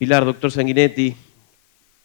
Pilar, doctor Sanguinetti.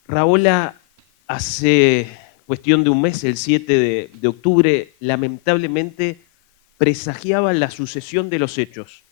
Raola hace cuestión de un mes, el 7 de octubre, lamentablemente presagiaba la sucesión de los hechos.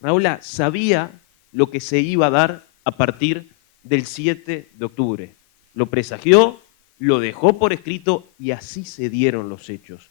Raola sabía lo que se iba a dar a partir del 7 de octubre. Lo presagió, lo dejó por escrito y así se dieron los hechos.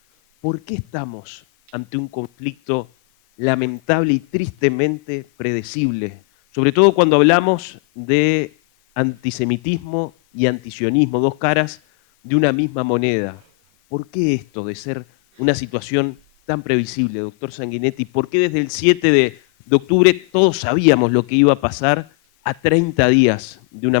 ¿Por qué estamos ante un conflicto lamentable y tristemente predecible? Sobre todo cuando hablamos de antisemitismo y antisionismo, dos caras de una misma moneda. ¿Por qué esto de ser una situación tan previsible, doctor Sanguinetti? ¿Por qué desde el 7 de octubre todos sabíamos lo que iba a pasar a 30 días de una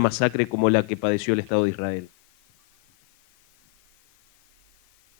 masacre como la que padeció el Estado de Israel?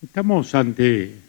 Estamos ante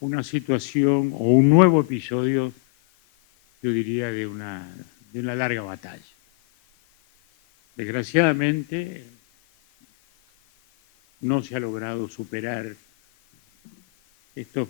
una situación o un nuevo episodio, yo diría, de una larga batalla. Desgraciadamente, no se ha logrado superar estos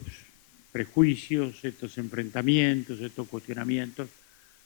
prejuicios, estos enfrentamientos, estos cuestionamientos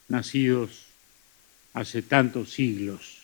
nacidos hace tantos siglos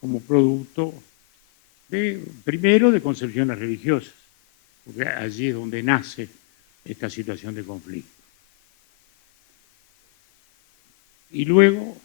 como producto primero, de concepciones religiosas, porque allí es donde nace esta situación de conflicto. Y luego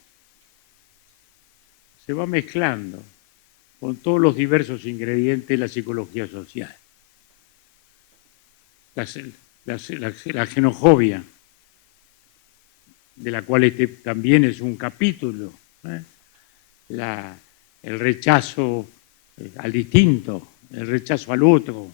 se va mezclando con todos los diversos ingredientes de la psicología social. La xenofobia, de la cual este también es un capítulo, ¿eh? El rechazo al distinto, el rechazo al otro,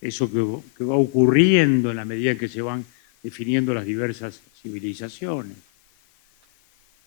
eso que va ocurriendo en la medida en que se van definiendo las diversas civilizaciones,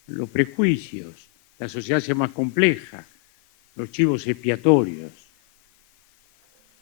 los prejuicios, la sociedad se hace más compleja, los chivos expiatorios.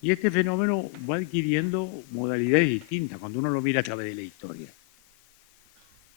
Y este fenómeno va adquiriendo modalidades distintas cuando uno lo mira a través de la historia.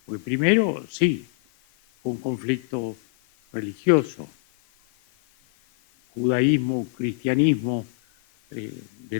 Porque primero, sí, fue un conflicto religioso, judaísmo, cristianismo, de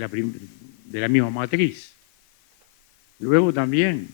la misma matriz. Luego también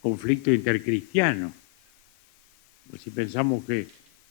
conflicto intercristiano. Pues si pensamos que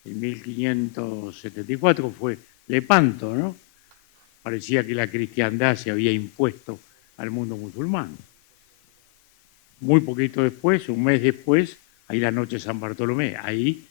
en 1574 fue Lepanto, ¿no? Parecía que la cristiandad se había impuesto al mundo musulmán. Muy poquito después, un mes después, hay la noche de San Bartolomé. Ahí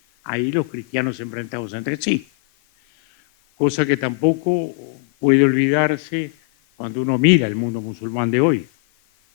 los cristianos enfrentados entre sí. Cosa que tampoco puede olvidarse cuando uno mira el mundo musulmán de hoy,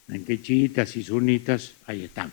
en que chiitas y sunitas ahí están.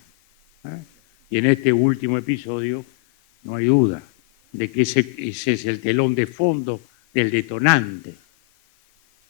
Y en este último episodio no hay duda de que ese es el telón de fondo del detonante,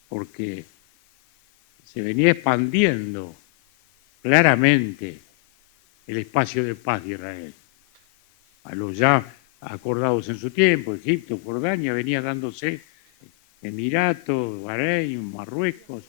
porque se venía expandiendo claramente el espacio de paz de Israel. A los ya acordados en su tiempo, Egipto, Jordania, venía dándose Emiratos, Bahrein, Marruecos,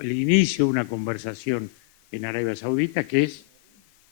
el inicio de una conversación en Arabia Saudita, que es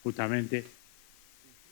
justamente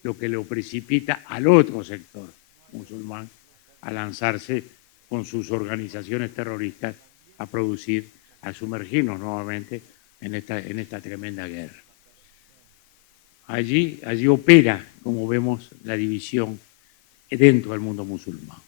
lo que lo precipita al otro sector musulmán a lanzarse con sus organizaciones terroristas a sumergirnos nuevamente en esta tremenda guerra. Allí opera, como vemos, la división dentro del mundo musulmán.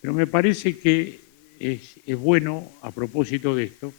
Pero me parece que es bueno, a propósito de esto,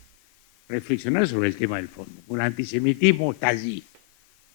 reflexionar sobre el tema del fondo. El antisemitismo está allí,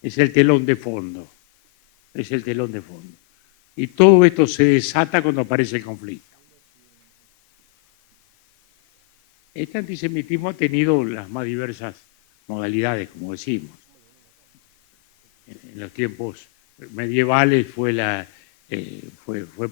es el telón de fondo, es el telón de fondo. Y todo esto se desata cuando aparece el conflicto. Este antisemitismo ha tenido las más diversas modalidades, como decimos. En los tiempos medievales fue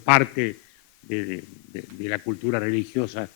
parte de la cultura religiosa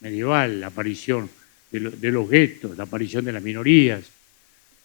medieval, la aparición de los guetos, la aparición de las minorías,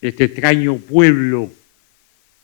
de este extraño pueblo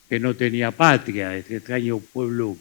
que no tenía patria, este extraño pueblo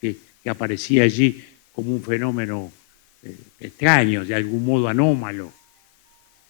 que aparecía allí como un fenómeno extraño, de algún modo anómalo,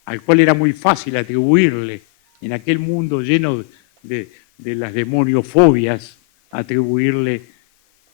al cual era muy fácil atribuirle, en aquel mundo lleno de las demoniofobias, atribuirle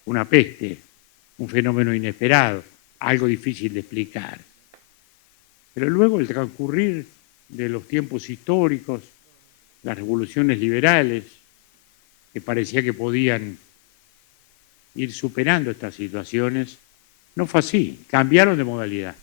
una peste, un fenómeno inesperado, algo difícil de explicar. Pero luego el transcurrir de los tiempos históricos, las revoluciones liberales, que parecía que podían ir superando estas situaciones. No fue así, cambiaron de modalidad,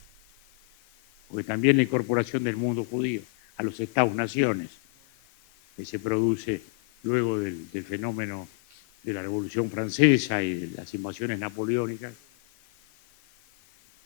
porque también la incorporación del mundo judío a los Estados-naciones, que se produce luego del fenómeno de la Revolución Francesa y de las invasiones napoleónicas,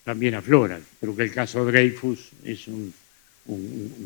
también aflora. Creo que el caso Dreyfus es un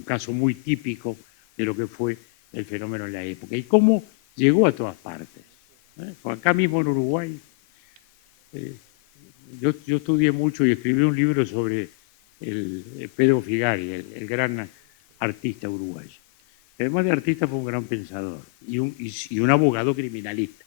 caso muy típico de lo que fue el fenómeno en la época. ¿Y cómo llegó a todas partes? Acá mismo en Uruguay, yo estudié mucho y escribí un libro sobre el Pedro Figari, el gran artista uruguayo. Además de artista fue un gran pensador y un abogado criminalista.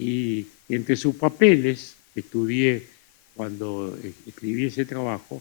Y entre sus papeles que estudié cuando escribí ese trabajo,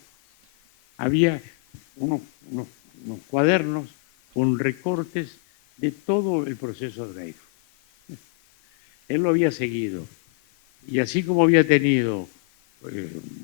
había unos cuadernos con recortes de todo el proceso de Dreyfus. Él lo había seguido. Y así como había tenido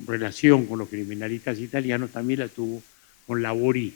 relación con los criminalistas italianos, también la tuvo con Laborie,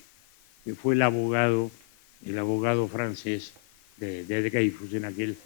que fue el abogado francés de Dreyfus en aquel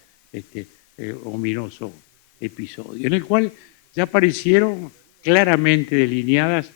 ominoso episodio, en el cual ya aparecieron claramente delineadas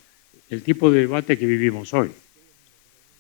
el tipo de debate que vivimos hoy.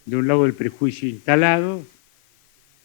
De un lado el prejuicio instalado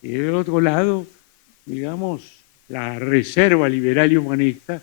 y del otro lado, digamos, la reserva liberal y humanista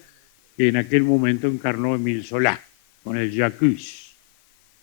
que en aquel momento encarnó Émile Zola con el J'accuse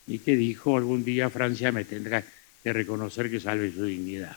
y que dijo: algún día Francia me tendrá que reconocer que salve su dignidad.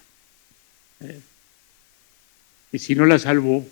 Y si no la salvó,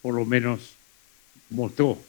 por lo menos mostró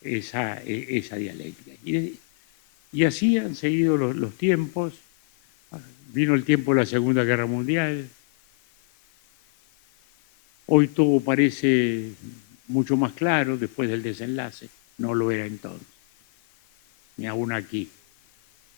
esa dialéctica. Y así han seguido los tiempos. Vino el tiempo de la Segunda Guerra Mundial. Hoy todo parece mucho más claro después del desenlace. No lo era entonces. Ni aún aquí.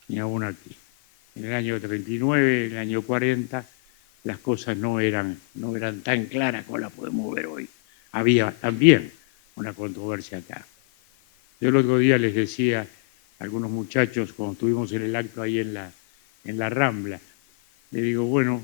Ni aún aquí. En el año 39, en el año 40, las cosas no eran tan claras como las podemos ver hoy. Había también una controversia acá. Yo el otro día les decía a algunos muchachos, cuando estuvimos en el acto ahí en la Rambla, le digo, bueno,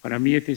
para mí hace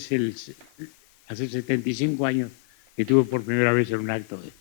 75 años que estuve por primera vez en un acto de esto,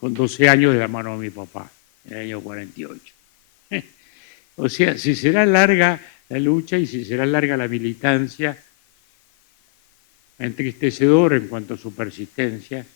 con 12 años de la mano de mi papá, en el año 48. O sea, si será larga la lucha y si será larga la militancia, entristecedor en cuanto a su persistencia,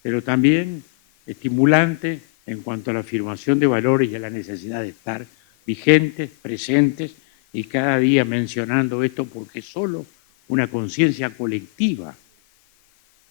pero también estimulante en cuanto a la afirmación de valores y a la necesidad de estar vigentes, presentes y cada día mencionando esto, porque solo una conciencia colectiva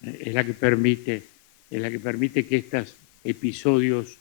es la que permite que estos episodios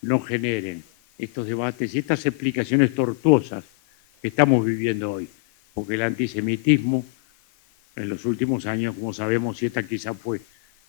no generen estos debates y estas explicaciones tortuosas que estamos viviendo hoy, porque el antisemitismo en los últimos años, como sabemos, y esta quizá fue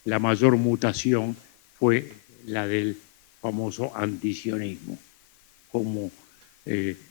la mayor mutación, fue la del famoso antisionismo, como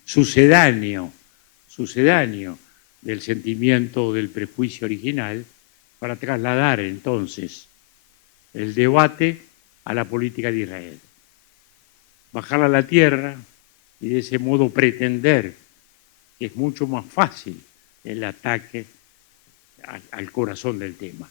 sucedáneo del sentimiento del prejuicio original, para trasladar entonces el debate a la política de Israel. Bajarla a la tierra y de ese modo pretender que es mucho más fácil el ataque al corazón del tema.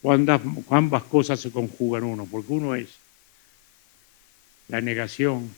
Cuando ambas cosas se conjugan uno, porque uno es la negación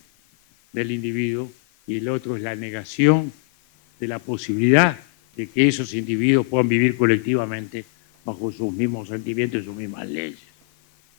del individuo y el otro es la negación de la posibilidad de que esos individuos puedan vivir colectivamente bajo sus mismos sentimientos y sus mismas leyes.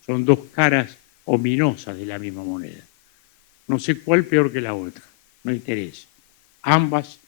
Son dos caras ominosas de la misma moneda. No sé cuál peor que la otra, no interesa. Ambas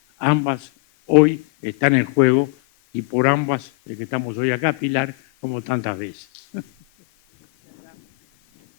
hoy están en juego y por ambas es que estamos hoy acá, Pilar, como tantas veces.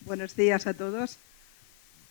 Buenos días a todos.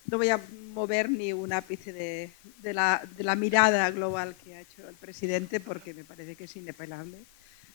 No voy a mover ni un ápice de la mirada global que ha hecho el presidente porque me parece que es inapelable,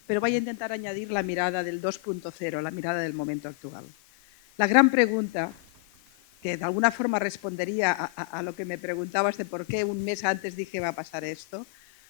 pero voy a intentar añadir la mirada del 2.0, la mirada del momento actual. La gran pregunta, que de alguna forma respondería a lo que me preguntabas de por qué un mes antes dije va a pasar esto,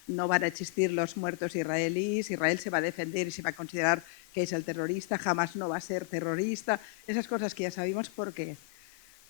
no van a existir los muertos israelíes, Israel se va a defender y se va a considerar que es el terrorista, jamás no va a ser terrorista, esas cosas que ya sabemos. ¿Por qué?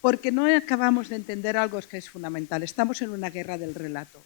Porque no acabamos de entender algo que es fundamental. Estamos en una guerra del relato.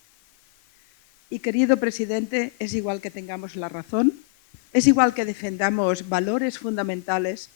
Y, querido presidente, es igual que tengamos la razón es igual que defendamos valores fundamentales,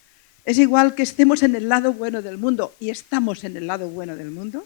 es igual que estemos en el lado bueno del mundo, y estamos en el lado bueno del mundo,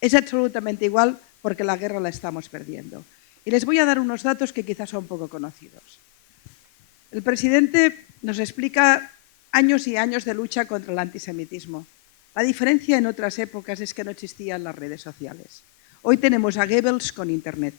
es absolutamente igual porque la guerra la estamos perdiendo. Y les voy a dar unos datos que quizás son poco conocidos. El presidente nos explica años y años de lucha contra el antisemitismo. La diferencia en otras épocas es que no existían las redes sociales. Hoy tenemos a Goebbels con Internet.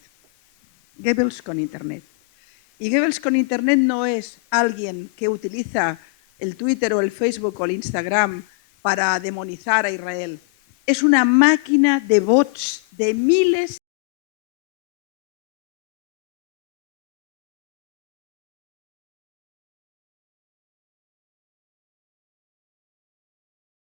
Goebbels con Internet. Y Goebbels con Internet no es alguien que utiliza el Twitter o el Facebook o el Instagram para demonizar a Israel. Es una máquina de bots de miles.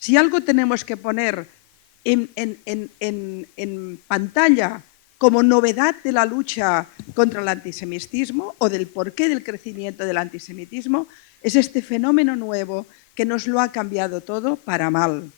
Si algo tenemos que poner en pantalla como novedad de la lucha contra el antisemitismo o del porqué del crecimiento del antisemitismo, es este fenómeno nuevo que nos lo ha cambiado todo para mal.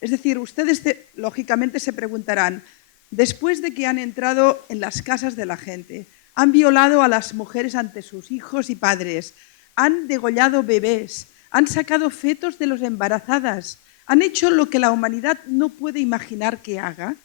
Es decir, ustedes lógicamente se preguntarán, después de que han entrado en las casas de la gente, han violado a las mujeres ante sus hijos y padres, han degollado bebés, han sacado fetos de las embarazadas, han hecho lo que la humanidad no puede imaginar que haga,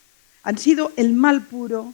han sido el mal puro,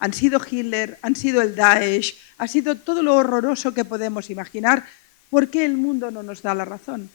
han sido Hitler, han sido el Daesh, ha sido todo lo horroroso que podemos imaginar. ¿Por qué el mundo no nos da la razón?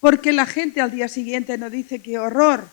¿Por qué la gente al día siguiente no dice qué horror?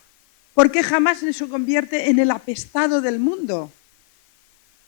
¿Por qué jamás se convierte en el apestado del mundo?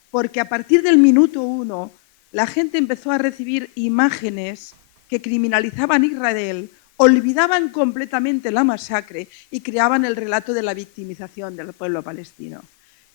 Porque a partir del minuto 1 la gente empezó a recibir imágenes que criminalizaban a Israel, olvidaban completamente la masacre y creaban el relato de la victimización del pueblo palestino.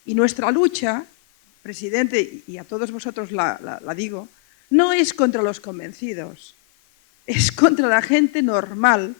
Y nuestra lucha, presidente, y a todos vosotros la digo, no es contra los convencidos, es contra la gente normal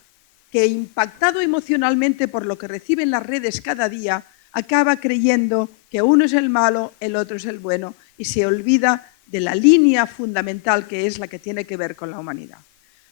que, impactado emocionalmente por lo que recibe en las redes cada día, acaba creyendo que uno es el malo, el otro es el bueno, y se olvida de la línea fundamental que es la que tiene que ver con la humanidad.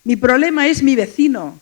Mi problema es mi vecino,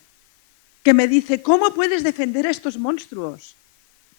que me dice, ¿cómo puedes defender a estos monstruos?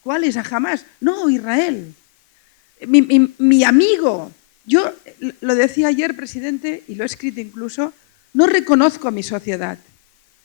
¿Cuáles? A jamás. No, Israel. Mi amigo. Yo lo decía ayer, presidente, y lo he escrito incluso, no reconozco a mi sociedad,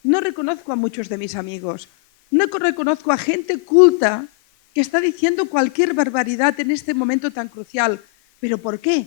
no reconozco a muchos de mis amigos, no reconozco a gente culta que está diciendo cualquier barbaridad en este momento tan crucial. ¿Pero por qué?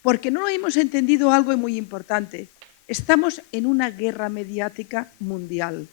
Porque no hemos entendido algo muy importante. Estamos en una guerra mediática mundial.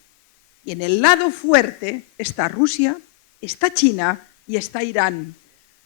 Y en el lado fuerte está Rusia, está China y está Irán.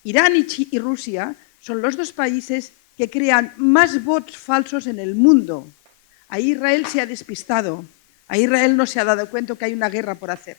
Irán y Rusia son los dos países que crean más bots falsos en el mundo. Ahí Israel se ha despistado. Ahí Israel no se ha dado cuenta que hay una guerra por hacer.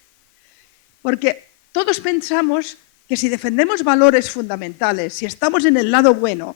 Porque todos pensamos que si defendemos valores fundamentales, si estamos en el lado bueno,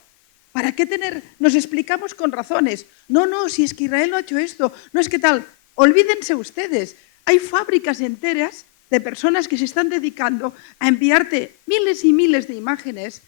¿para qué nos explicamos con razones? No, si es que Israel no ha hecho esto, no es que tal. Olvídense ustedes, hay fábricas enteras de personas que se están dedicando a enviarte miles y miles de imágenes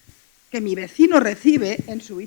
que mi vecino recibe en su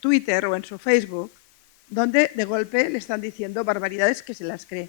Twitter o en su Facebook, donde de golpe le están diciendo barbaridades que se las cree.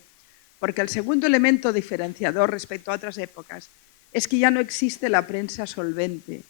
Porque el segundo elemento diferenciador respecto a otras épocas es que ya no existe la prensa solvente,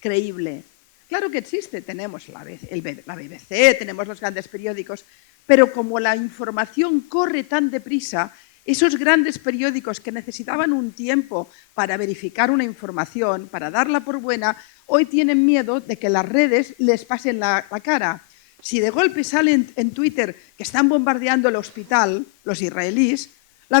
creíble. Claro que existe, tenemos la BBC, tenemos los grandes periódicos, pero como la información corre tan deprisa, esos grandes periódicos que necesitaban un tiempo para verificar una información, para darla por buena, hoy tienen miedo de que las redes les pasen la cara. Si de golpe salen en Twitter que están bombardeando el hospital, los israelíes, la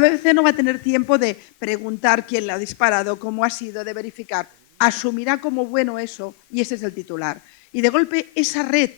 BBC no va a tener tiempo de preguntar quién la ha disparado, cómo ha sido, de verificar. Asumirá como bueno eso y ese es el titular. Y de golpe esa red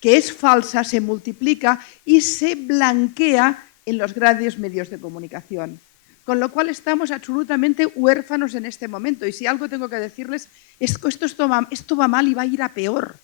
que es falsa se multiplica y se blanquea en los grandes medios de comunicación. Con lo cual estamos absolutamente huérfanos en este momento. Y si algo tengo que decirles es que esto va mal y va a ir a peor.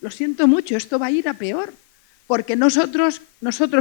Lo siento mucho, esto va a ir a peor. Porque nosotros,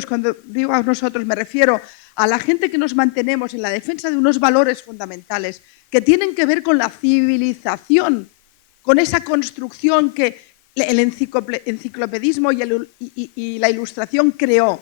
cuando digo a nosotros, me refiero a la gente que nos mantenemos en la defensa de unos valores fundamentales que tienen que ver con la civilización, con esa construcción que el enciclopedismo y la ilustración creó,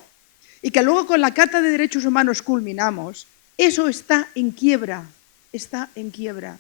y que luego con la Carta de Derechos Humanos culminamos, eso está en quiebra, está en quiebra.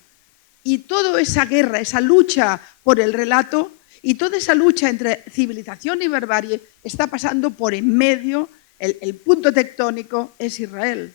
Y toda esa guerra, esa lucha por el relato y toda esa lucha entre civilización y barbarie está pasando por en medio, el punto tectónico es Israel.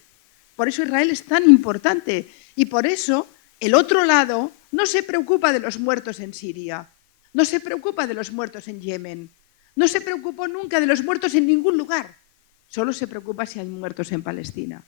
Por eso Israel es tan importante y por eso el otro lado no se preocupa de los muertos en Siria, no se preocupa de los muertos en Yemen, no se preocupó nunca de los muertos en ningún lugar, solo se preocupa si hay muertos en Palestina,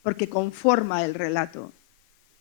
porque conforma el relato.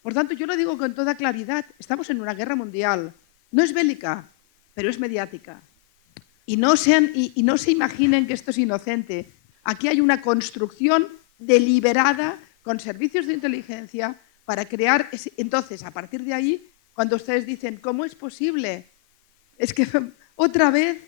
Por tanto, yo lo digo con toda claridad, estamos en una guerra mundial, no es bélica, pero es mediática. Y no se imaginen que esto es inocente. Aquí hay una construcción deliberada con servicios de inteligencia para crear... Entonces, a partir de ahí, cuando ustedes dicen, ¿cómo es posible? Es que otra vez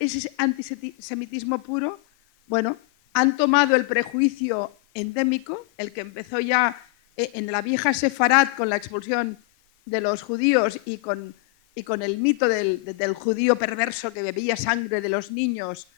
ese antisemitismo puro, bueno, han tomado el prejuicio endémico, el que empezó ya en la vieja Sefarad con la expulsión de los judíos y con el mito del judío perverso que bebía sangre de los niños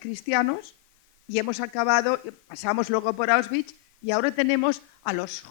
cristianos, y hemos acabado, pasamos luego por Auschwitz, y ahora tenemos a los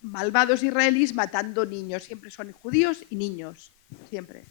malvados israelíes matando niños, siempre son judíos y niños, siempre.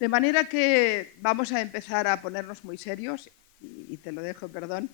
De manera que vamos a empezar a ponernos muy serios, y te lo dejo, perdón,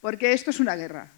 porque esto es una guerra.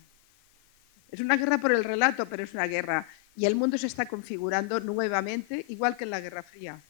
Es una guerra por el relato, pero es una guerra. Y el mundo se está configurando nuevamente, igual que en la Guerra Fría.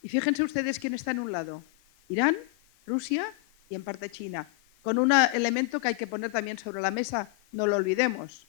Y fíjense ustedes quién está en un lado. Irán, Rusia y en parte China. Con un elemento que hay que poner también sobre la mesa, no lo olvidemos.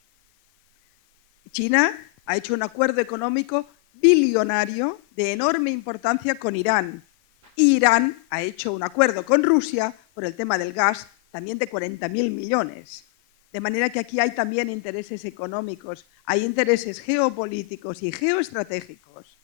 China ha hecho un acuerdo económico billonario de enorme importancia con Irán. Y Irán ha hecho un acuerdo con Rusia por el tema del gas, también de 40.000 millones. De manera que aquí hay también intereses económicos, hay intereses geopolíticos y geoestratégicos.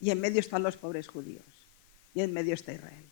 Y en medio están los pobres judíos. Y en medio está Israel.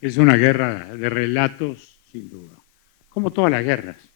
Es una guerra de relatos, sin duda. Como todas las guerras.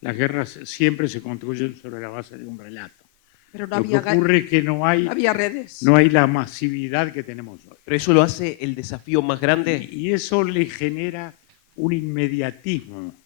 Las guerras siempre se construyen sobre la base de un relato. Pero no Lo que ocurre es que no había redes. No hay la masividad que tenemos hoy. Pero eso lo hace el desafío más grande. Y eso le genera un inmediatismo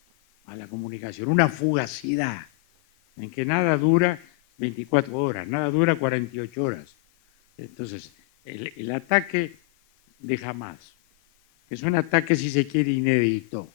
a la comunicación, una fugacidad, en que nada dura 24 horas, nada dura 48 horas. Entonces, el ataque de Hamás es un ataque, si se quiere, inédito,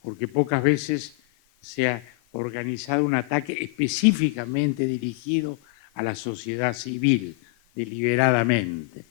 porque pocas veces se ha organizado un ataque específicamente dirigido a la sociedad civil, deliberadamente,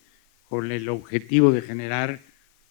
con el objetivo de generar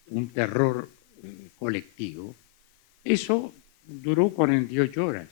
un terror colectivo. Eso duró 48 horas,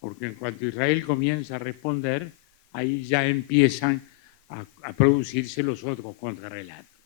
porque en cuanto Israel comienza a responder, ahí ya empiezan a producirse los otros contrarrelatos.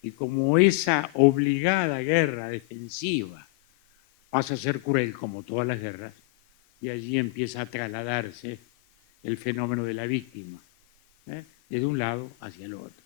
Y como esa obligada guerra defensiva pasa a ser cruel como todas las guerras, y allí empieza a trasladarse el fenómeno de la víctima, de un lado hacia el otro.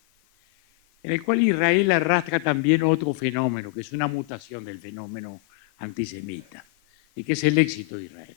En el cual Israel arrastra también otro fenómeno, que es una mutación del fenómeno antisemita, y que es el éxito de Israel.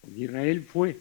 Porque Israel fue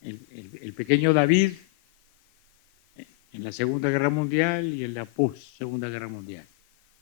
el pequeño David en la Segunda Guerra Mundial y en la post-Segunda Guerra Mundial,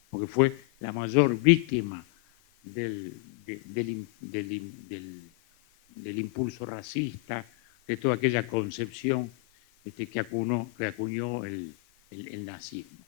porque fue la mayor víctima del impulso racista, de toda aquella concepción que acuñó el nazismo.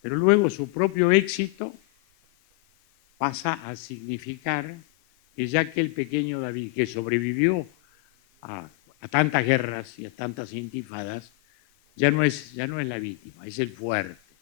Pero luego su propio éxito pasa a significar que ya que el pequeño David, que sobrevivió a tantas guerras y a tantas intifadas, ya no es la víctima, es el fuerte.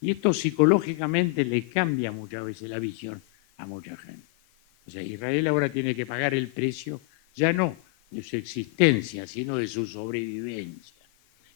Y esto psicológicamente le cambia muchas veces la visión a mucha gente. O sea, Israel ahora tiene que pagar el precio, ya no de su existencia, sino de su sobrevivencia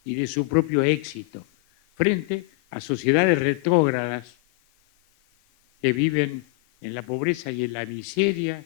y de su propio éxito, frente a sociedades retrógradas que viven en la pobreza y en la miseria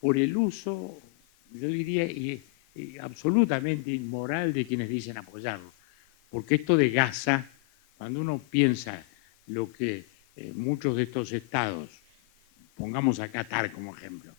por el uso, yo diría, absolutamente inmoral de quienes dicen apoyarlo. Porque esto de Gaza, cuando uno piensa lo que muchos de estos estados, pongamos a Qatar como ejemplo,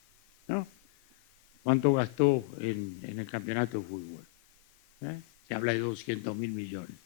¿no? ¿Cuánto gastó en el campeonato de fútbol? Se habla de 200.000 millones.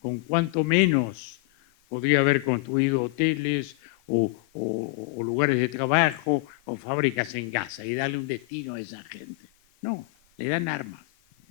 ¿Con cuánto menos podría haber construido hoteles o lugares de trabajo o fábricas en Gaza y darle un destino a esa gente. No, le dan armas.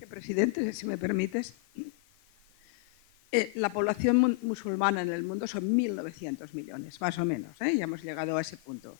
Presidente, si me permites, la población musulmana en el mundo son 1.900 millones, más o menos, ¿eh? Ya hemos llegado a ese punto.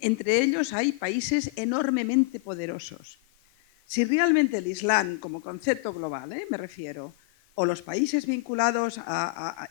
Entre ellos hay países enormemente poderosos. Si realmente el Islam, como concepto global, me refiero, o los países vinculados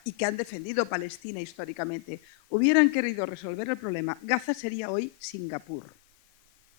y que han defendido Palestina históricamente, hubieran querido resolver el problema, Gaza sería hoy Singapur.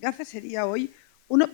Gaza sería hoy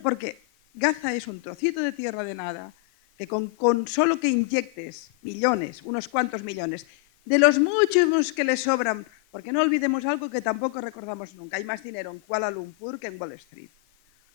porque Gaza es un trocito de tierra de nada, que con solo que inyectes millones, unos cuantos millones, de los muchos que le sobran, porque no olvidemos algo que tampoco recordamos nunca, hay más dinero en Kuala Lumpur que en Wall Street,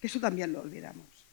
que eso también lo olvidamos.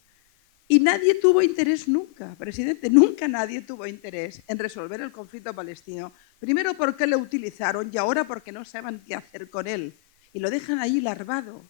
Y nadie tuvo interés nunca, presidente, nunca nadie tuvo interés en resolver el conflicto palestino, primero porque lo utilizaron y ahora porque no saben qué hacer con él, y lo dejan ahí larvado.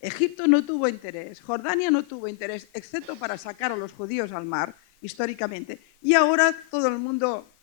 Egipto no tuvo interés, Jordania no tuvo interés, excepto para sacar a los judíos al mar, históricamente. Y ahora todo el mundo,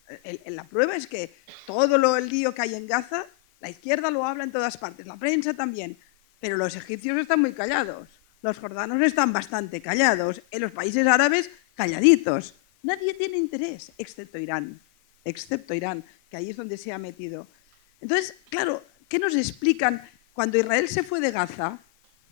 la prueba es que todo el lío que hay en Gaza, la izquierda lo habla en todas partes, la prensa también, pero los egipcios están muy callados, los jordanos están bastante callados, en los países árabes calladitos. Nadie tiene interés, excepto Irán, que ahí es donde se ha metido. Entonces, claro, ¿qué nos explican? Cuando Israel se fue de Gaza,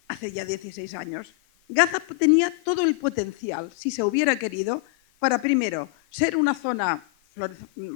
hace ya 16 años, Gaza tenía todo el potencial, si se hubiera querido, para primero, ser una zona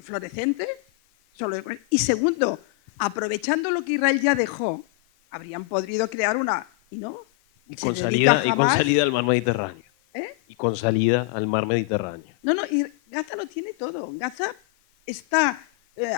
florecente, y segundo, aprovechando lo que Israel ya dejó, habrían podido crear una... ¿Y no? Y con salida al mar Mediterráneo. Y con salida al mar Mediterráneo. No, y Gaza lo tiene todo. Gaza está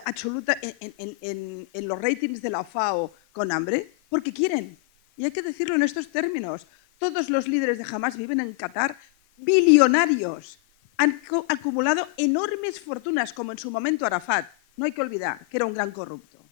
absoluta en los ratings de la FAO con hambre porque quieren. Y hay que decirlo en estos términos. Todos los líderes de Hamas viven en Qatar, billonarios. Han acumulado enormes fortunas, como en su momento Arafat. No hay que olvidar que era un gran corrupto.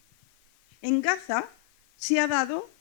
En Gaza se ha dado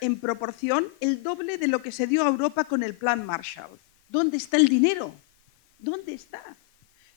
en proporción el doble de lo que se dio a Europa con el Plan Marshall. ¿Dónde está el dinero? ¿Dónde está?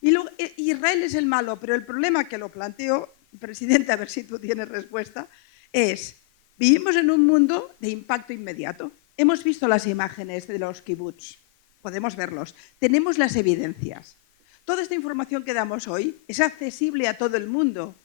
Y luego, Israel es el malo, pero el problema que lo planteo, presidente, a ver si tú tienes respuesta, es... Vivimos en un mundo de impacto inmediato. Hemos visto las imágenes de los kibbutz, podemos verlos. Tenemos las evidencias. Toda esta información que damos hoy es accesible a todo el mundo.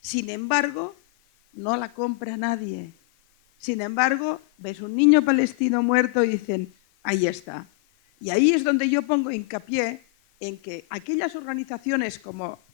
Sin embargo, no la compra nadie. Sin embargo, ves un niño palestino muerto y dicen, ahí está. Y ahí es donde yo pongo hincapié en que aquellas organizaciones como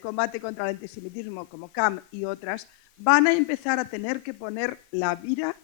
Combate contra el Antisemitismo, como CAM y otras, van a empezar a tener que poner la mira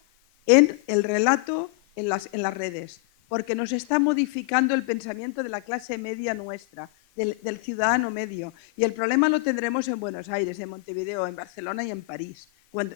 en el relato en las redes, porque nos está modificando el pensamiento de la clase media nuestra, del ciudadano medio. Y el problema lo tendremos en Buenos Aires, en Montevideo, en Barcelona y en París,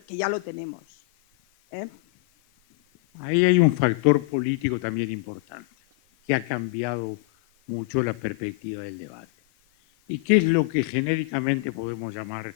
que ya lo tenemos. Ahí hay un factor político también importante, que ha cambiado mucho la perspectiva del debate. ¿Y qué es lo que genéricamente podemos llamar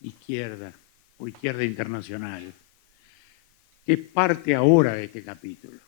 izquierda o izquierda internacional? Que es parte ahora de este capítulo.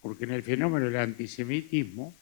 Porque en el fenómeno del antisemitismo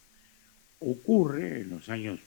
ocurre en los años,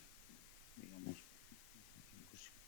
digamos,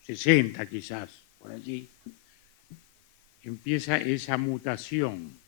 60 quizás, por allí, empieza esa mutación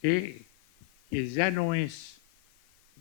que ya no es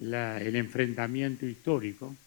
el enfrentamiento histórico,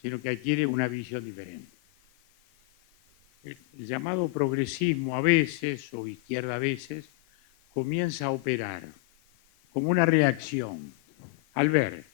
sino que adquiere una visión diferente. El llamado progresismo a veces, o izquierda a veces, comienza a operar como una reacción al ver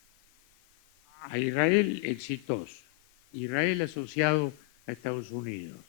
a Israel exitoso, Israel asociado a Estados Unidos,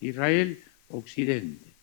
Israel occidente.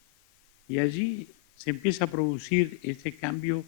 Y allí se empieza a producir este cambio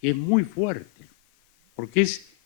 que es muy fuerte, porque es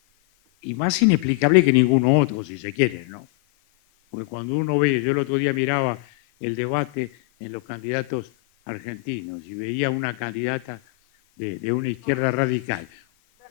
y más inexplicable que ninguno otro, si se quiere, ¿no? Porque cuando uno ve, yo el otro día miraba el debate en los candidatos argentinos y veía una candidata de una izquierda radical,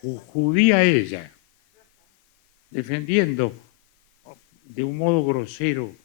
judía ella, defendiendo de un modo grosero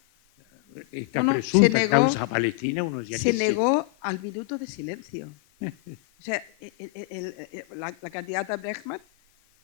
esta presunta causa palestina, uno decía, se negó al minuto de silencio. O sea, la candidata Brechman,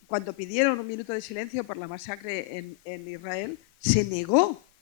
cuando pidieron un minuto de silencio por la masacre en Israel, se negó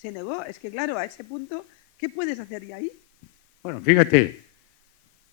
se negó. Es que, claro, a ese punto, ¿qué puedes hacer ya ahí? Bueno, fíjate,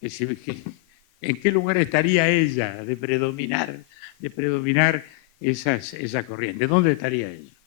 ¿en qué lugar estaría ella de predominar esa corriente? ¿Dónde estaría ella?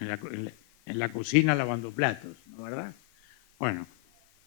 En la cocina lavando platos, ¿no, verdad? Bueno,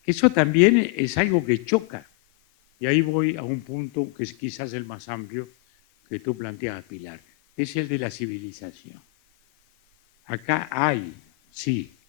eso también es algo que choca. Y ahí voy a un punto que es quizás el más amplio que tú planteas, Pilar, es el de la civilización. Acá hay, sí,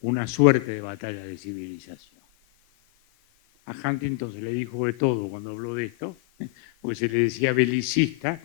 una suerte de batalla de civilización. A Huntington se le dijo de todo cuando habló de esto, porque se le decía belicista,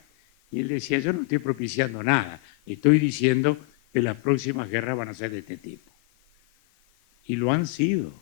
y él decía, yo no estoy propiciando nada, estoy diciendo que las próximas guerras van a ser de este tipo. Y lo han sido,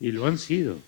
y lo han sido.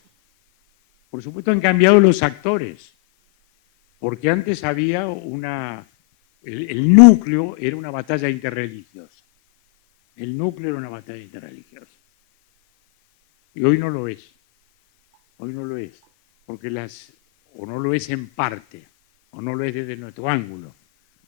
Por supuesto han cambiado los actores, porque antes había el núcleo era una batalla interreligiosa. El núcleo era una batalla interreligiosa. Y hoy no lo es. Hoy no lo es. Porque o no lo es en parte, o no lo es desde nuestro ángulo,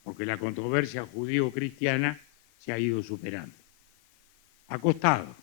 porque la controversia judío-cristiana se ha ido superando. Ha costado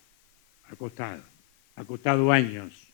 años,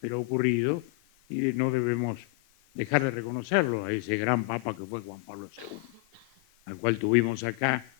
pero ha ocurrido y no debemos dejar de reconocerlo a ese gran papa que fue Juan Pablo II, al cual tuvimos acá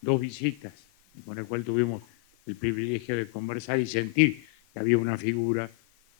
2 visitas, con el cual tuvimos el privilegio de conversar y sentir que había una figura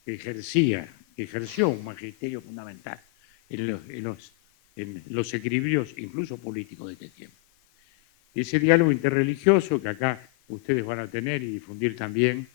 que ejerció un magisterio fundamental en los equilibrios incluso políticos de este tiempo. Y ese diálogo interreligioso que acá ustedes van a tener y difundir también,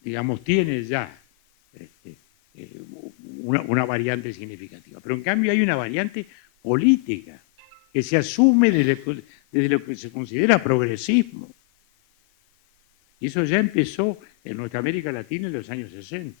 digamos, tiene ya una variante significativa. Pero en cambio hay una variante política que se asume desde lo que se considera progresismo. Y eso ya empezó en nuestra América Latina en los años 60.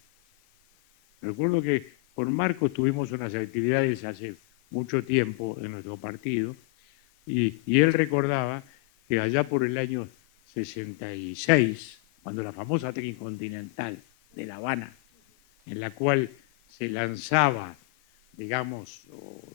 Recuerdo que con Marcos tuvimos unas actividades hace mucho tiempo en nuestro partido y él recordaba que allá por el año 66, cuando la famosa Tricontinental de La Habana, en la cual se lanzaba, digamos,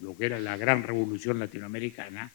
lo que era la gran revolución latinoamericana,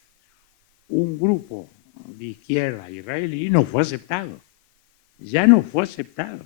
un grupo de izquierda israelí no fue aceptado. Ya no fue aceptado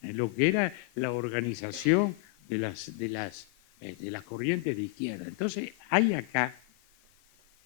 en lo que era la organización de las corrientes de izquierda. Entonces hay acá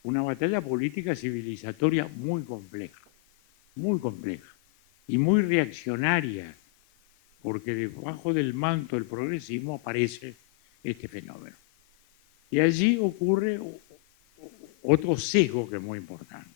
una batalla política civilizatoria muy compleja y muy reaccionaria, porque debajo del manto del progresismo aparece este fenómeno. Y allí ocurre otro sesgo que es muy importante.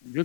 Yo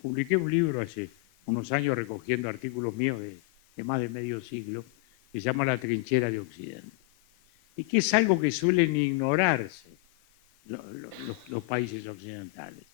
publiqué un libro hace unos años recogiendo artículos míos de más de medio siglo, que se llama La trinchera de Occidente, y que es algo que suelen ignorarse los países occidentales,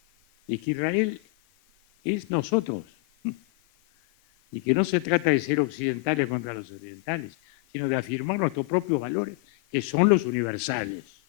y que Israel es nosotros, y que no se trata de ser occidentales contra los orientales, sino de afirmar nuestros propios valores, que son los universales,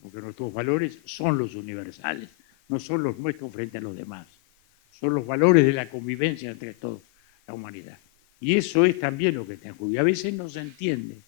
porque nuestros valores son los universales, no son los nuestros frente a los demás, son los valores de la convivencia entre toda la humanidad. Y eso es también lo que está en juego. Y a veces no se entiende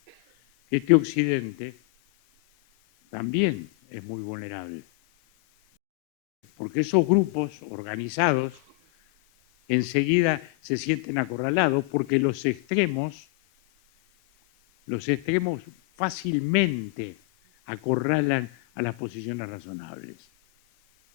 que este Occidente también es muy vulnerable, porque esos grupos organizados enseguida se sienten acorralados porque los extremos fácilmente acorralan a las posiciones razonables,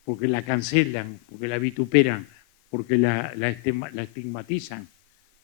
porque la cancelan, porque la vituperan, porque la estigmatizan,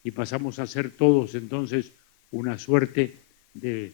y pasamos a ser todos entonces una suerte de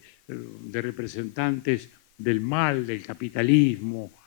representantes del mal, del capitalismo,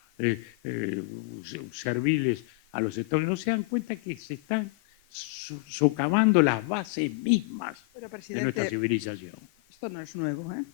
serviles a los sectores. No se dan cuenta que se están socavando las bases mismas de nuestra civilización. Esto no es nuevo, ¿eh?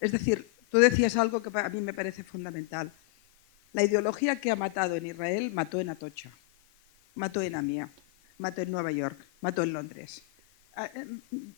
Es decir, tú decías algo que a mí me parece fundamental. La ideología que ha matado en Israel mató en Atocha, mató en Amia, mató en Nueva York, mató en Londres.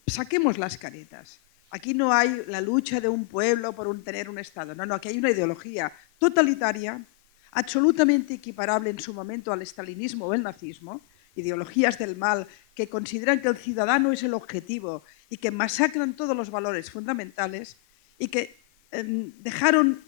Saquemos las caretas. Aquí no hay la lucha de un pueblo por tener un Estado. No, aquí hay una ideología totalitaria, absolutamente equiparable en su momento al estalinismo o el nazismo, ideologías del mal que consideran que el ciudadano es el objetivo y que masacran todos los valores fundamentales y que dejaron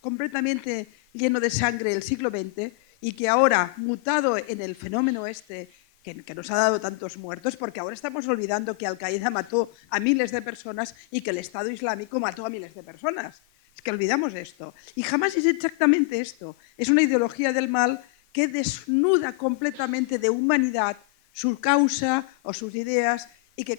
completamente lleno de sangre el siglo XX y que ahora, mutado en el fenómeno este, que nos ha dado tantos muertos, porque ahora estamos olvidando que Al-Qaeda mató a miles de personas y que el Estado Islámico mató a miles de personas. Es que olvidamos esto. Y jamás es exactamente esto. Es una ideología del mal que desnuda completamente de humanidad su causa o sus ideas y que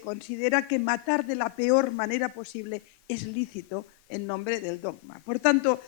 considera que matar de la peor manera posible es lícito en nombre del dogma. Por tanto,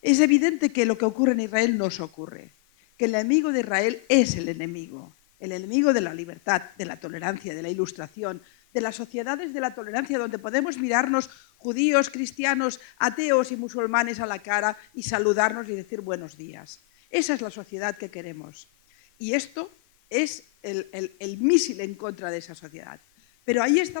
es evidente que lo que ocurre en Israel nos ocurre, que el enemigo de Israel es el enemigo de la libertad, de la tolerancia, de la ilustración, de las sociedades de la tolerancia donde podemos mirarnos judíos, cristianos, ateos y musulmanes a la cara y saludarnos y decir buenos días. Esa es la sociedad que queremos. Y esto es el mísil en contra de esa sociedad. Pero ahí está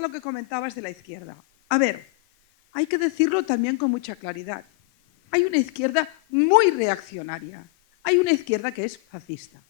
lo que comentabas de la izquierda. A ver, hay que decirlo también con mucha claridad. Hay una izquierda muy reaccionaria. Hay una izquierda que es fascista.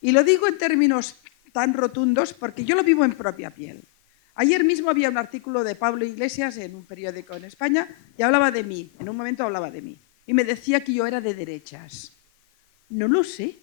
Y lo digo en términos tan rotundos porque yo lo vivo en propia piel. Ayer mismo había un artículo de Pablo Iglesias en un periódico en España y hablaba de mí, en un momento hablaba de mí, y me decía que yo era de derechas. No lo sé.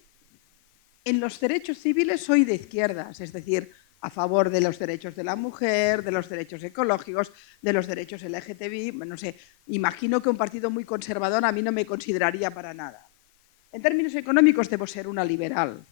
En los derechos civiles soy de izquierdas, es decir, a favor de los derechos de la mujer, de los derechos ecológicos, de los derechos LGTBI, no sé, imagino que un partido muy conservador a mí no me consideraría para nada. En términos económicos debo ser una liberal.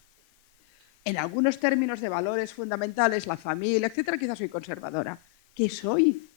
En algunos términos de valores fundamentales, la familia, etcétera, quizás soy conservadora. ¿Qué soy?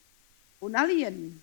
¿Un alien?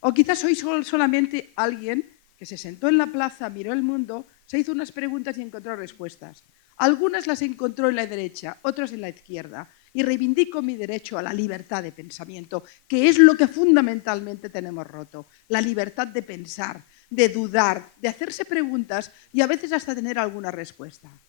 O quizás soy solamente alguien que se sentó en la plaza, miró el mundo, se hizo unas preguntas y encontró respuestas. Algunas las encontró en la derecha, otras en la izquierda. Y reivindico mi derecho a la libertad de pensamiento, que es lo que fundamentalmente tenemos roto. La libertad de pensar, de dudar, de hacerse preguntas y a veces hasta tener alguna respuesta.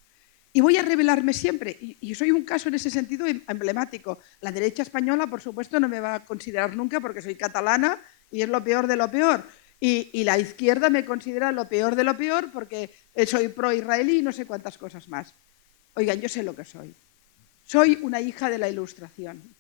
Y voy a revelarme siempre, y soy un caso en ese sentido emblemático. La derecha española, por supuesto, no me va a considerar nunca porque soy catalana y es lo peor de lo peor. Y la izquierda me considera lo peor de lo peor porque soy pro-israelí y no sé cuántas cosas más. Oigan, yo sé lo que soy. Soy una hija de la Ilustración,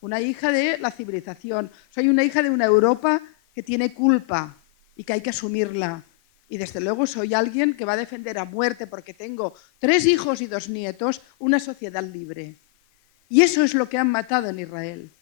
una hija de la civilización. Soy una hija de una Europa que tiene culpa y que hay que asumirla. Y desde luego soy alguien que va a defender a muerte, porque tengo 3 hijos y 2 nietos, una sociedad libre. Y eso es lo que han matado en Israel.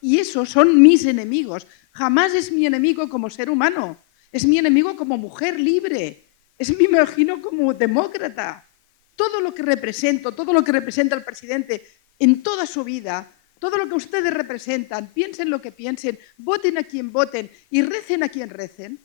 Y esos son mis enemigos. Jamás es mi enemigo como ser humano. Es mi enemigo como mujer libre. Es mi enemigo como demócrata. Todo lo que represento, todo lo que representa el presidente en toda su vida, todo lo que ustedes representan, piensen lo que piensen, voten a quien voten y recen a quien recen,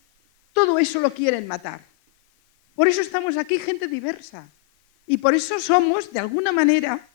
todo eso lo quieren matar. Por eso estamos aquí, gente diversa. Y por eso somos, de alguna manera,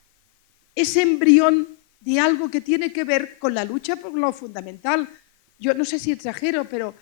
ese embrión de algo que tiene que ver con la lucha por lo fundamental. Yo no sé si exagero, pero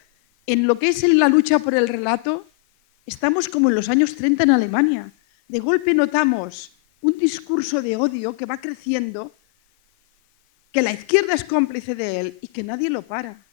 en lo que es la lucha por el relato, estamos como en los años 30 en Alemania. De golpe notamos un discurso de odio que va creciendo, que la izquierda es cómplice de él y que nadie lo para.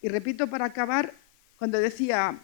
Y repito, para acabar, cuando decía,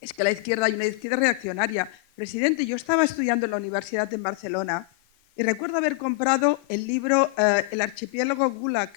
es que la izquierda, hay una izquierda reaccionaria. Presidente, yo estaba estudiando en la universidad en Barcelona y recuerdo haber comprado el libro El archipiélago Gulag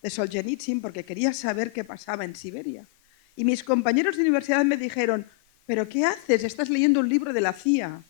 de Solzhenitsyn porque quería saber qué pasaba en Siberia. Y mis compañeros de universidad me dijeron, ¿pero qué haces? Estás leyendo un libro de la CIA.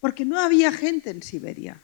Porque no había gente en Siberia.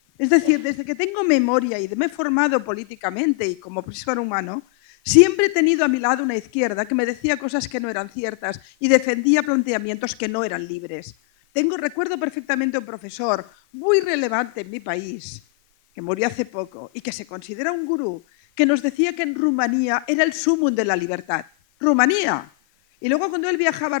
Es decir, desde que tengo memoria y me he formado políticamente y como ser humano, siempre he tenido a mi lado una izquierda que me decía cosas que no eran ciertas y defendía planteamientos que no eran libres. Recuerdo perfectamente a un profesor muy relevante en mi país, que murió hace poco y que se considera un gurú, que nos decía que en Rumanía era el sumum de la libertad. ¡Rumanía! Y luego cuando él viajaba a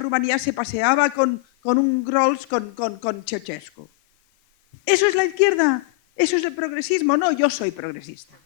Rumanía se paseaba con un Rolls con Ceausescu. ¿Eso es la izquierda? ¿Eso es el progresismo? No, yo soy progresista.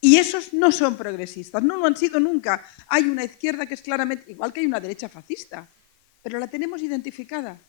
Y esos no son progresistas, no lo han sido nunca. Hay una izquierda que es claramente, igual que hay una derecha fascista, pero la tenemos identificada.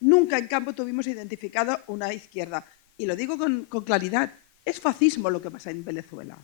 Nunca, en cambio, tuvimos identificada una izquierda. Y lo digo con claridad, es fascismo lo que pasa en Venezuela.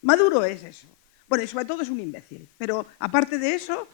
Maduro es eso. Bueno, y sobre todo es un imbécil. Pero aparte de eso,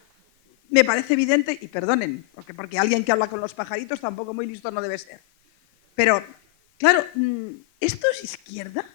me parece evidente, y perdonen, porque alguien que habla con los pajaritos tampoco muy listo no debe ser. Pero, claro, ¿esto es izquierda?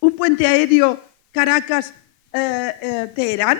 Un puente aéreo Caracas-Teherán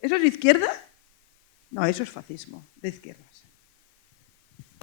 ¿Eso es izquierda? No, eso es fascismo, de izquierdas.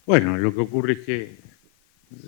Bueno, lo que ocurre es que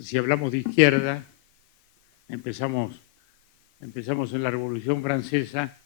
si hablamos de izquierda, empezamos en la Revolución Francesa,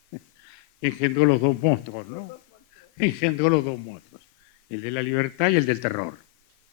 engendró los dos monstruos, ¿no? Engendró los dos monstruos, el de la libertad y el del terror.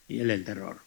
Y el del terror.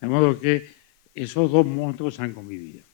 De modo que esos dos monstruos han convivido.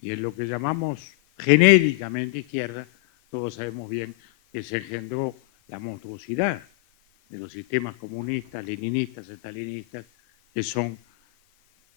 Y en lo que llamamos genéricamente izquierda, todos sabemos bien que se engendró la monstruosidad de los sistemas comunistas, leninistas, estalinistas, que son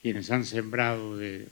quienes han sembrado de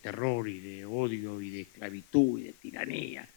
terror y de odio y de esclavitud y de tiranía,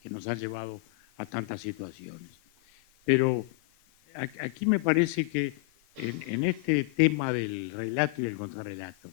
que nos han llevado a tantas situaciones. Pero aquí me parece que en este tema del relato y el contrarrelato,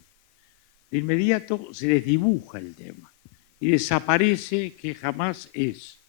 de inmediato se desdibuja el tema y desaparece que jamás es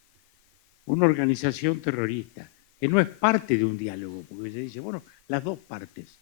una organización terrorista, que no es parte de un diálogo, porque se dice, bueno, las dos partes.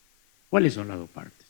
¿Cuáles son las dos partes?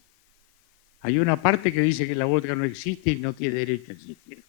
Hay una parte que dice que la otra no existe y no tiene derecho a existir,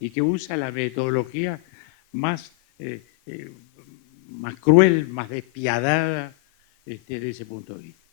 y que usa la metodología más cruel, más despiadada de ese punto de vista.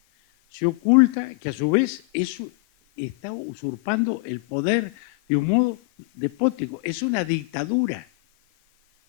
Se oculta que a su vez eso está usurpando el poder de un modo despótico. Es una dictadura.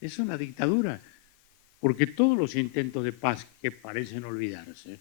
Es una dictadura. Porque todos los intentos de paz que parecen olvidarse,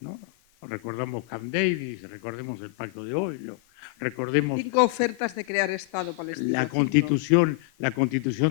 ¿no? Recordamos Camp David, recordemos el Pacto de Oslo, recordemos 5 ofertas de crear Estado palestino. la constitución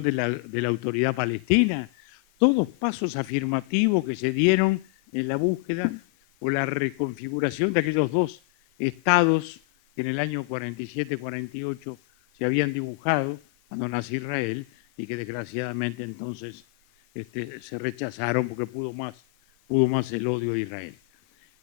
de la autoridad palestina, todos pasos afirmativos que se dieron en la búsqueda o la reconfiguración de aquellos dos estados que en el año 47-48 se habían dibujado cuando nació Israel y que desgraciadamente entonces se rechazaron porque pudo más el odio a Israel.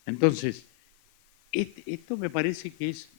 Entonces, esto me parece que es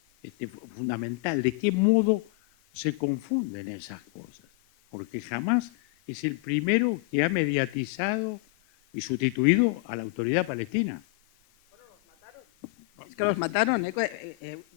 fundamental. ¿De qué modo se confunden esas cosas? Porque jamás es el primero que ha mediatizado y sustituido a la autoridad palestina. Bueno, los mataron. Es que los mataron.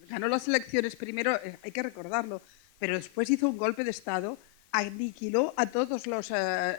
Ganó las elecciones primero, hay que recordarlo, pero después hizo un golpe de Estado, aniquiló a todos los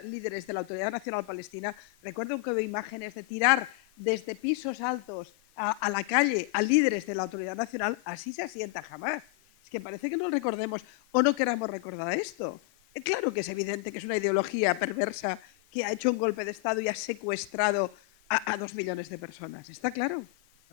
líderes de la Autoridad Nacional Palestina. Recuerdo que veo imágenes de tirar desde pisos altos a la calle a líderes de la Autoridad Nacional. Así se asienta jamás. Es que parece que no recordemos o no queramos recordar esto. Claro que es evidente que es una ideología perversa que ha hecho un golpe de Estado y ha secuestrado a 2 millones de personas. ¿Está claro?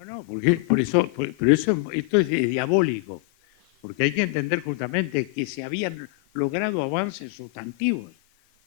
No, pero esto es diabólico, porque hay que entender justamente que se habían logrado avances sustantivos,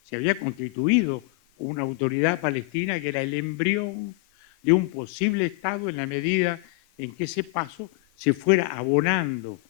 se había constituido una autoridad palestina que era el embrión de un posible Estado en la medida en que ese paso se fuera abonando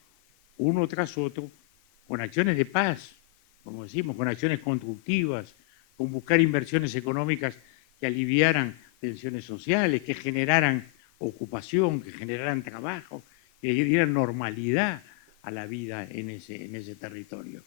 uno tras otro con acciones de paz, como decimos, con acciones constructivas, con buscar inversiones económicas que aliviaran tensiones sociales, que generaran ocupación, que generaran trabajo, que dieran normalidad a la vida en ese territorio.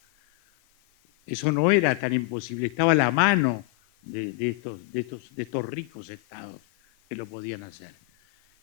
Eso no era tan imposible, estaba a la mano de estos ricos estados que lo podían hacer.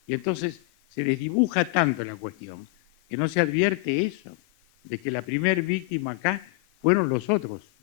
Y entonces se desdibuja tanto la cuestión que no se advierte eso, de que la primera víctima acá fueron los otros.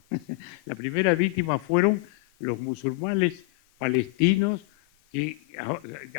La primera víctima fueron los musulmanes palestinos que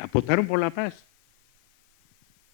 apostaron por la paz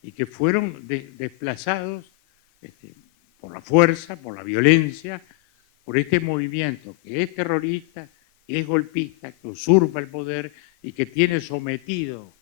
y que fueron desplazados por la fuerza, por la violencia, por este movimiento que es terrorista, que es golpista, que usurpa el poder y que tiene sometido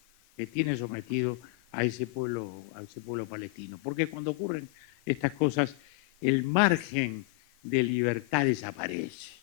a ese pueblo palestino. Porque cuando ocurren estas cosas, el margen de libertad desaparece.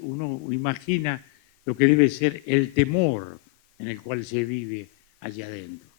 Uno imagina lo que debe ser el temor en el cual se vive allá adentro.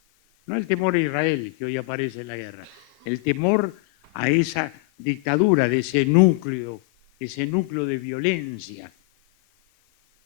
No el temor a Israel, que hoy aparece en la guerra, el temor a esa dictadura, de ese núcleo de violencia,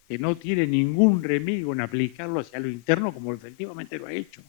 que no tiene ningún remedio en aplicarlo hacia lo interno como efectivamente lo ha hecho.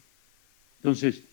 Entonces,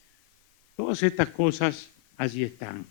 todas estas cosas allí están.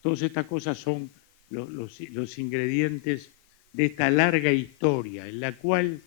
Todas estas cosas son los ingredientes de esta larga historia en la cual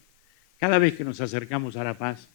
cada vez que nos acercamos a la paz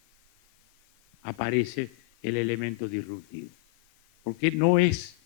aparece el elemento disruptivo. Porque no es,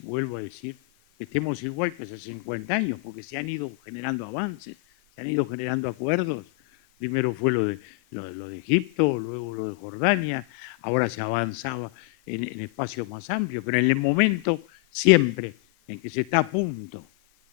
vuelvo a decir, que estemos igual que hace 50 años, porque se han ido generando avances, se han ido generando acuerdos. Primero fue lo de Egipto, luego lo de Jordania, ahora se avanzaba en espacios más amplios, pero en el momento siempre en que se está a punto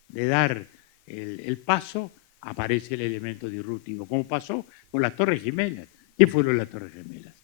de dar el paso, aparece el elemento disruptivo, como pasó con las Torres Gemelas. ¿Qué fueron las Torres Gemelas?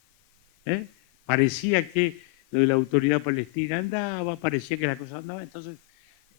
Parecía que lo de la autoridad palestina andaba, parecía que la cosa andaba, entonces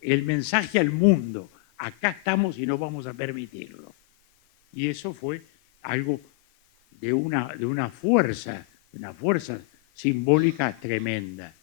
el mensaje al mundo, acá estamos y no vamos a permitirlo. Y eso fue algo de una fuerza simbólica tremenda,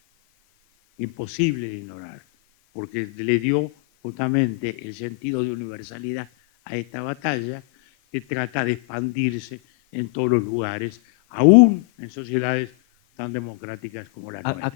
imposible de ignorar, porque le dio justamente el sentido de universalidad a esta batalla que trata de expandirse en todos los lugares, aún en sociedades tan democráticas como la nuestra.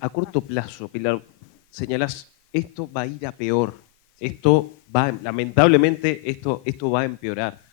A corto plazo, Pilar, señalás, esto va a ir a peor, esto va, lamentablemente, esto va a empeorar.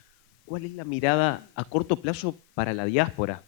¿Cuál es la mirada a corto plazo para la diáspora?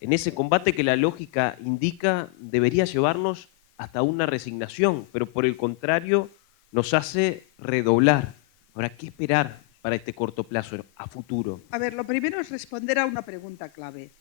En ese combate que la lógica indica debería llevarnos hasta una resignación, pero por el contrario nos hace redoblar. Ahora, ¿qué esperar para este corto plazo, a futuro? A ver, lo primero es responder a una pregunta clave.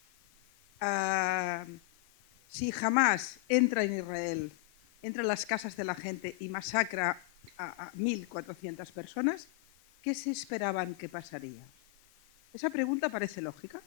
Si Hamás entra en Israel, entra en las casas de la gente y masacra a 1.400 personas, ¿qué se esperaban que pasaría? Esa pregunta parece lógica.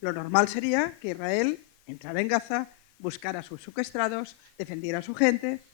Lo normal sería que Israel entrara en Gaza, buscara a sus secuestrados, defendiera a su gente.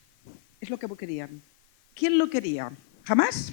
Es lo que querían. ¿Quién lo quería? ¿Hamás?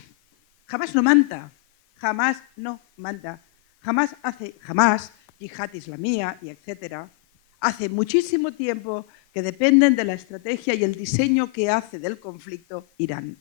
Hamás no manda. Hamás no manda. Hamás, Yihad Islamía y etcétera, hace muchísimo tiempo que dependen de la estrategia y el diseño que hace del conflicto Irán.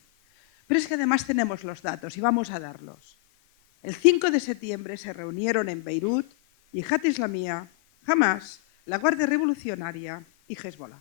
Pero es que además tenemos los datos y vamos a darlos. El 5 de septiembre se reunieron en Beirut Yihad Islamía, Hamás, la Guardia Revolucionaria y Hezbollah.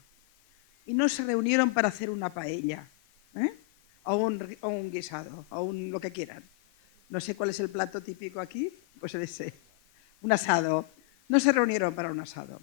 Y no se reunieron para hacer una paella, o un guisado, o lo que quieran. No sé cuál es el plato típico aquí, pues ese, un asado. No se reunieron para un asado.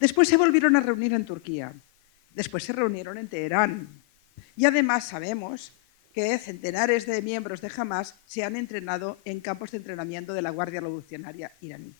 Después se volvieron a reunir en Turquía. Después se reunieron en Teherán. Y además sabemos que centenares de miembros de Hamás se han entrenado en campos de entrenamiento de la Guardia Revolucionaria iraní.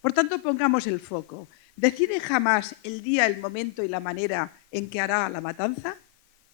Por tanto, pongamos el foco. ¿Decide Hamás el día, el momento y la manera en que hará la matanza?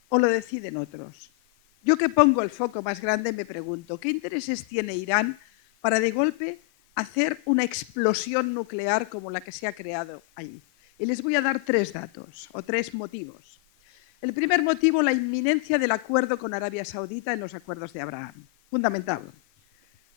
¿O lo deciden otros? Yo que pongo el foco más grande me pregunto, ¿qué intereses tiene Irán para de golpe hacer una explosión nuclear como la que se ha creado allí? Y les voy a dar 3 datos o 3 motivos. El primer motivo, la inminencia del acuerdo con Arabia Saudita en los acuerdos de Abraham. Fundamental.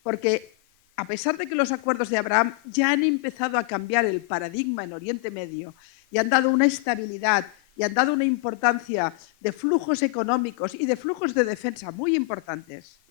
Porque a pesar de que los acuerdos de Abraham ya han empezado a cambiar el paradigma en Oriente Medio y han dado una estabilidad y han dado una importancia de flujos económicos y de flujos de defensa muy importantes,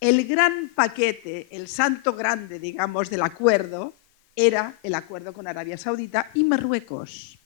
el gran paquete, el santo grande, digamos, del acuerdo era el acuerdo con Arabia Saudita y Marruecos.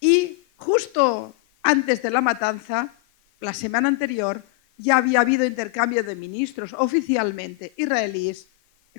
Y justo antes de la matanza, la semana anterior, ya había habido intercambio de ministros oficialmente israelíes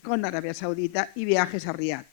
con Arabia Saudita y viajes a Riad.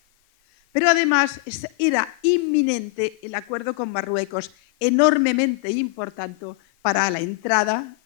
Pero además era inminente el acuerdo con Marruecos, enormemente importante para la entrada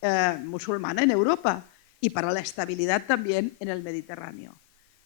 musulmana en Europa y para la estabilidad también en el Mediterráneo.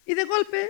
Y de golpe,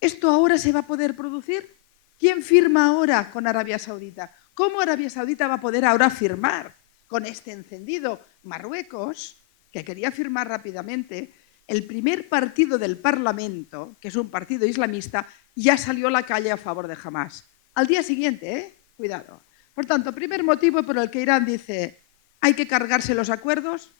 ¿esto ahora se va a poder producir? ¿Quién firma ahora con Arabia Saudita? ¿Cómo Arabia Saudita va a poder ahora firmar con este encendido? Marruecos, que quería firmar rápidamente, el primer partido del Parlamento, que es un partido islamista, ya salió a la calle a favor de Hamás. Al día siguiente, cuidado. Por tanto, primer motivo por el que Irán dice hay que cargarse los acuerdos,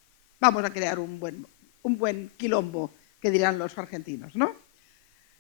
vamos a crear un buen quilombo, que dirán los argentinos, ¿no?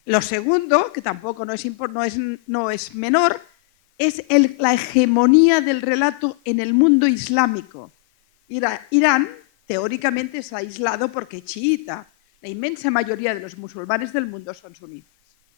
Lo segundo, que tampoco no es menor, es la hegemonía del relato en el mundo islámico. Irán, teóricamente, es aislado porque es chiita. La inmensa mayoría de los musulmanes del mundo son sunitas.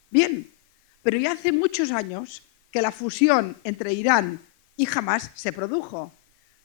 Bien, pero ya hace muchos años que la fusión entre Irán y Hamás se produjo.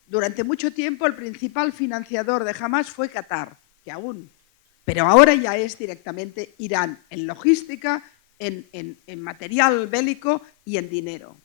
Durante mucho tiempo el principal financiador de Hamás fue Qatar, que aún, pero ahora ya es directamente Irán, en logística, en material bélico y en dinero.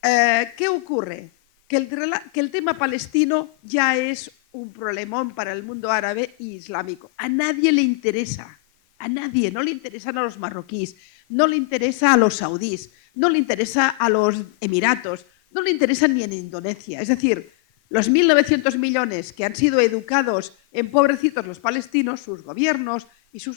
¿Qué ocurre? que el tema palestino ya es un problemón para el mundo árabe y islámico. A nadie le interesa, a nadie, no le interesan a los marroquíes, no le interesa a los saudíes, no le interesa a los Emiratos, no le interesa ni en Indonesia. Es decir, los 1.900 millones que han sido educados en pobrecitos los palestinos, sus gobiernos y sus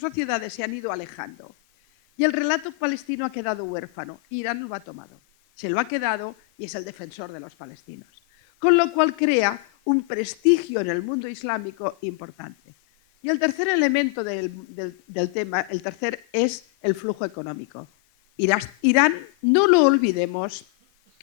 sociedades se han ido alejando. Y el relato palestino ha quedado huérfano. Irán lo ha tomado. Se lo ha quedado y es el defensor de los palestinos. Con lo cual crea un prestigio en el mundo islámico importante. Y el tercer elemento del tema, el tercer, es el flujo económico. Irán, no lo olvidemos,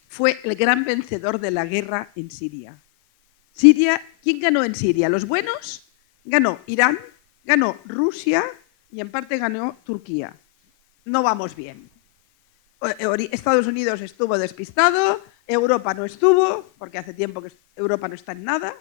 fue el gran vencedor de la guerra en Siria. Siria, ¿quién ganó en Siria? ¿Los buenos? Ganó Irán, ganó Rusia y en parte ganó Turquía. No vamos bien. Estados Unidos estuvo despistado, Europa no estuvo, porque hace tiempo que Europa no está en nada,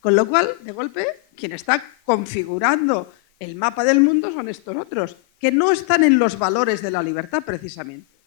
con lo cual, de golpe, quien está configurando el mapa del mundo son estos otros, que no están en los valores de la libertad, precisamente.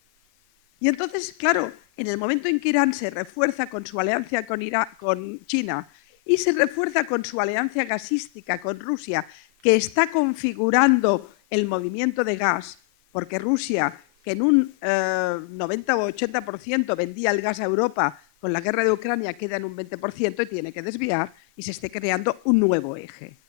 Y entonces, claro, en el momento en que Irán se refuerza con su alianza con China y se refuerza con su alianza gasística con Rusia, que está configurando el movimiento de gas, porque Rusia, que en un 90 o 80% vendía el gas a Europa, con la guerra de Ucrania queda en un 20% y tiene que desviar y se esté creando un nuevo eje.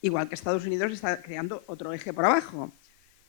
Igual que Estados Unidos está creando otro eje por abajo.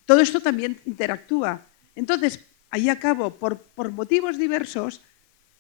Todo esto también interactúa. Entonces, ahí acabo, por motivos diversos,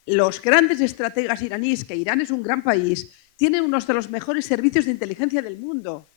los grandes estrategas iraníes, que Irán es un gran país, tienen uno de los mejores servicios de inteligencia del mundo.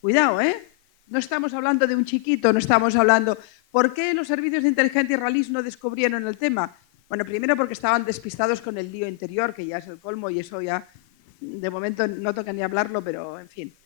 Cuidado, ¿eh? No estamos hablando de un chiquito, no estamos hablando... ¿Por qué los servicios de inteligencia israelíes no descubrieron el tema? Bueno, primero porque estaban despistados con el lío interior, que ya es el colmo y eso ya, de momento no toca ni hablarlo, pero en fin.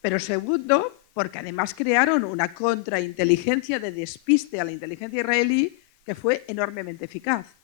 Pero segundo, porque además crearon una contrainteligencia de despiste a la inteligencia israelí que fue enormemente eficaz.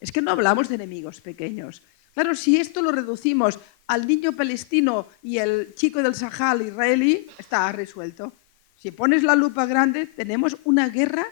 Es que no hablamos de enemigos pequeños. Claro, si esto lo reducimos al niño palestino y el chico del Sahel israelí, está resuelto. Si pones la lupa grande, tenemos una guerra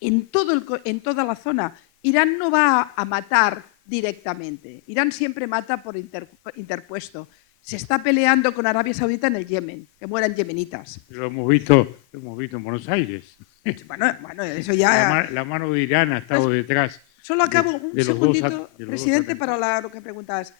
en toda la zona. Irán no va a matar directamente. Irán siempre mata por interpuesto. Se está peleando con Arabia Saudita en el Yemen, que mueran yemenitas. Lo hemos visto en Buenos Aires. Bueno, eso ya... La mano de Irán ha estado detrás. Solo acabo un segundito, presidente, para lo que preguntabas.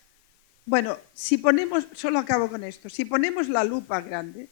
Bueno, solo acabo con esto. Si ponemos la lupa grande,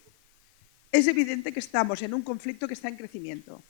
es evidente que estamos en un conflicto que está en crecimiento,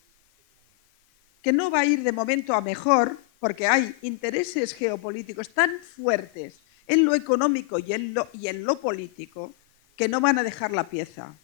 que no va a ir de momento a mejor, porque hay intereses geopolíticos tan fuertes en lo económico y en lo político que no van a dejar la pieza.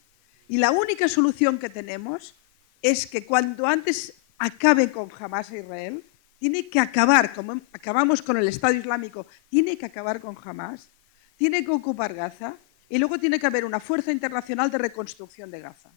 Y la única solución que tenemos es que cuanto antes acabe con Hamás e Israel, tiene que acabar, como acabamos con el Estado Islámico, tiene que acabar con Hamás, tiene que ocupar Gaza y luego tiene que haber una fuerza internacional de reconstrucción de Gaza.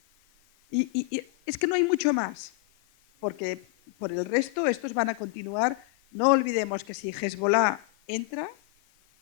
Y es que no hay mucho más, porque por el resto estos van a continuar. No olvidemos que si Hezbollah entra,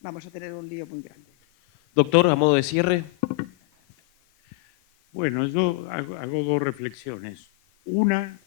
vamos a tener un lío muy grande. Doctor, a modo de cierre. Bueno, yo hago dos reflexiones. Una,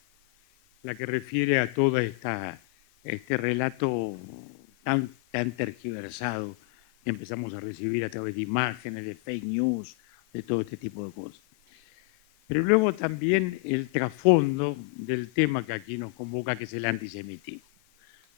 la que refiere a todo este relato tan tergiversado que empezamos a recibir a través de imágenes, de fake news, de todo este tipo de cosas. Pero luego también el trasfondo del tema que aquí nos convoca, que es el antisemitismo.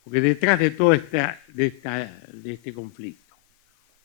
Porque detrás de todo de este conflicto,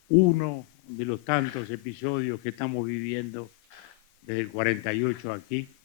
uno de los tantos episodios que estamos viviendo desde el 48 aquí,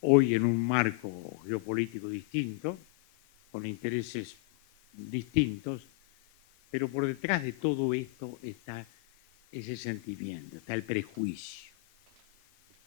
hoy en un marco geopolítico distinto, con intereses distintos, pero por detrás de todo esto está ese sentimiento, está el prejuicio,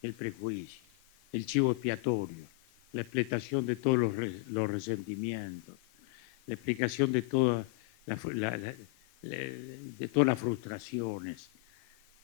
el chivo expiatorio, la explotación de todos los resentimientos, la explicación de todas las frustraciones,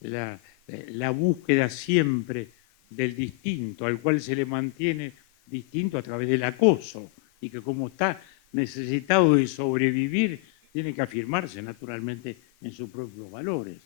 la búsqueda siempre del distinto, al cual se le mantiene distinto a través del acoso, y que como está necesitado de sobrevivir, tiene que afirmarse naturalmente en sus propios valores.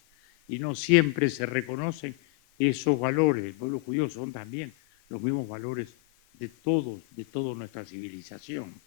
Y no siempre se reconocen esos valores del pueblo judío, son también los mismos valores de toda nuestra civilización.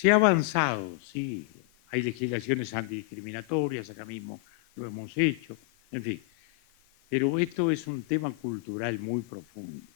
Se ha avanzado, sí, hay legislaciones antidiscriminatorias, acá mismo lo hemos hecho, en fin, pero esto es un tema cultural muy profundo.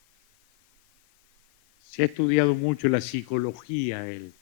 Se ha estudiado mucho la psicología del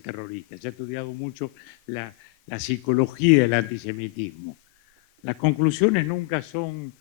terrorista, se ha estudiado mucho la psicología del antisemitismo. Las conclusiones nunca son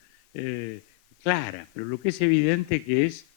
claras, pero lo que es evidente que es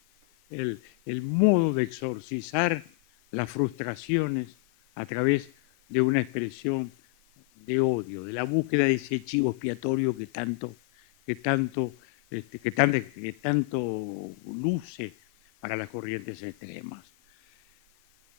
el modo de exorcizar las frustraciones a través de una expresión de odio, de la búsqueda de ese chivo expiatorio que tanto luce para las corrientes extremas.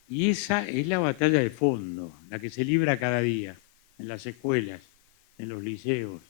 Y esa es la batalla de fondo, la que se libra cada día, en las escuelas, en los liceos,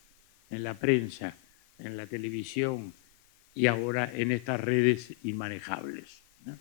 en la prensa, en la televisión y ahora en estas redes inmanejables, ¿no?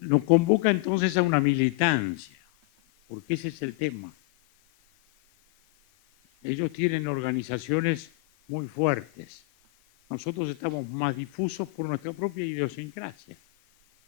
Nos convoca entonces a una militancia, porque ese es el tema. Ellos tienen organizaciones muy fuertes. Nosotros estamos más difusos por nuestra propia idiosincrasia,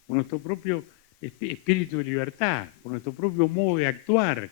por nuestro propio espíritu de libertad, por nuestro propio modo de actuar,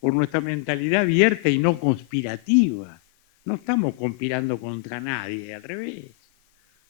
por nuestra mentalidad abierta y no conspirativa. No estamos conspirando contra nadie, al revés.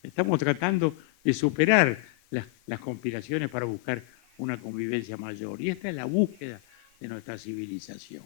Estamos tratando de superar las conspiraciones para buscar una convivencia mayor. Y esta es la búsqueda de nuestra civilización.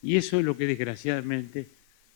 Y eso es lo que desgraciadamente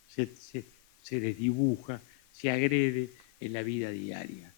se desdibuja, se agrede en la vida diaria.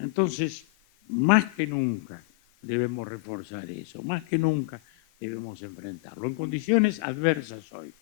Entonces, más que nunca debemos reforzar eso, más que nunca debemos enfrentarlo, en condiciones adversas hoy,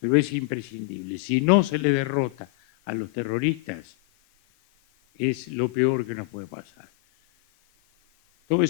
pero es imprescindible. Si no se le derrota a los terroristas, es lo peor que nos puede pasar. Todo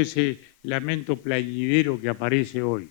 ese lamento plañidero que aparece hoy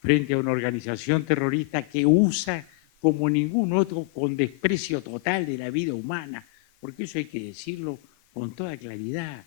frente a una organización terrorista que usa como ningún otro, con desprecio total de la vida humana, porque eso hay que decirlo con toda claridad.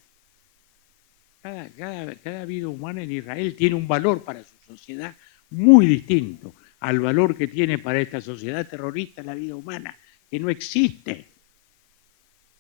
Cada vida humana en Israel tiene un valor para su sociedad muy distinto al valor que tiene para esta sociedad terrorista la vida humana, que no existe.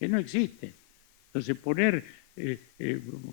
Entonces poner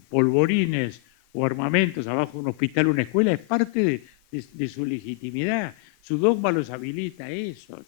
polvorines o armamentos abajo de un hospital o una escuela es parte de su legitimidad. Su dogma los habilita a eso.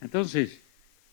Entonces,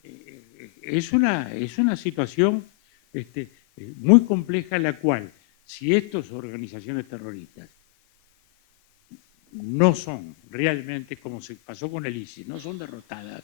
es una situación muy compleja en la cual, si estas organizaciones terroristas no son realmente, como se pasó con el ISIS, no son derrotadas,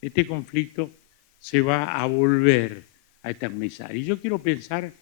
este conflicto se va a volver a eternizar. Y yo quiero pensar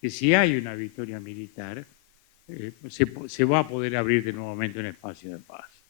que si hay una victoria militar, se va a poder abrir de nuevamente un espacio de paz.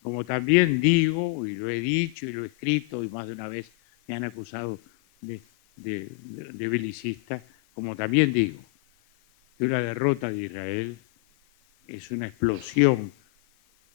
Como también digo, y lo he dicho y lo he escrito, y más de una vez me han acusado de belicista, como también digo, que una derrota de Israel es una explosión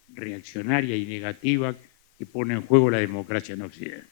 reaccionaria y negativa que pone en juego la democracia en Occidente.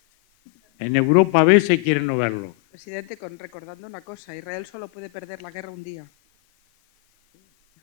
En Europa a veces quieren no verlo. Presidente, recordando una cosa, Israel solo puede perder la guerra un día.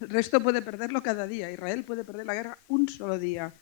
El resto puede perderlo cada día. Israel puede perder la guerra un solo día.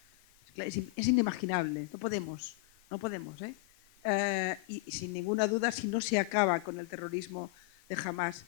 Es inimaginable. No podemos. Y sin ninguna duda, si no se acaba con el terrorismo de Hamás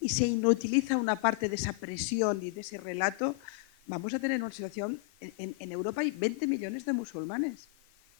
y se inutiliza una parte de esa presión y de ese relato, vamos a tener una situación. En Europa hay 20 millones de musulmanes.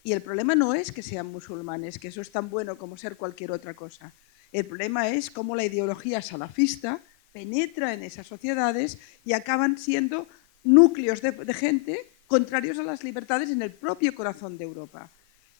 Y el problema no es que sean musulmanes, que eso es tan bueno como ser cualquier otra cosa. El problema es cómo la ideología salafista penetra en esas sociedades y acaban siendo núcleos de gente contrarios a las libertades en el propio corazón de Europa.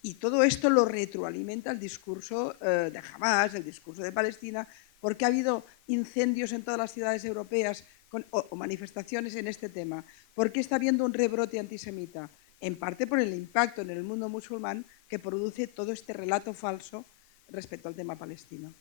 Y todo esto lo retroalimenta el discurso de Hamás, el discurso de Palestina, porque ha habido incendios en todas las ciudades europeas o manifestaciones en este tema, porque está habiendo un rebrote antisemita, en parte por el impacto en el mundo musulmán que produce todo este relato falso respecto al tema palestino.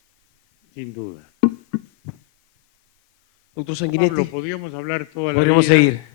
Sin duda. Doctor Sanguinetti, Pablo, podríamos hablar toda la vida.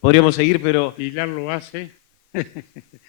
Podríamos seguir, pero Pilar lo hace.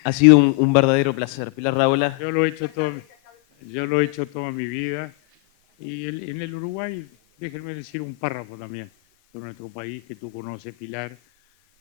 ha sido un verdadero placer. Pilar Rahola. Yo lo he hecho toda mi vida. Y en el Uruguay, déjenme decir un párrafo también sobre nuestro país que tú conoces, Pilar.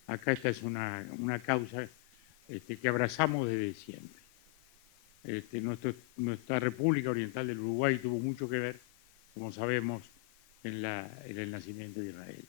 Acá esta es una causa que abrazamos desde siempre. Nuestra República Oriental del Uruguay tuvo mucho que ver, como sabemos, en el nacimiento de Israel.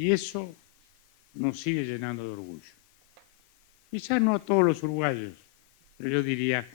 Y eso nos sigue llenando de orgullo. Quizás no a todos los uruguayos, pero yo diría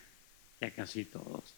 que a casi todos.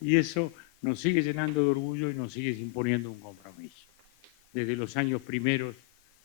Y eso nos sigue llenando de orgullo y nos sigue imponiendo un compromiso. Desde los años primeros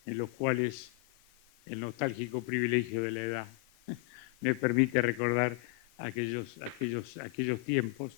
en los cuales el nostálgico privilegio de la edad me permite recordar aquellos tiempos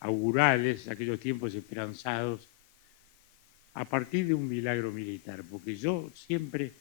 augurales, aquellos tiempos esperanzados, a partir de un milagro militar, porque yo siempre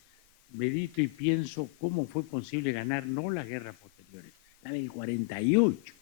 medito y pienso cómo fue posible ganar no las guerras posteriores, la del 48.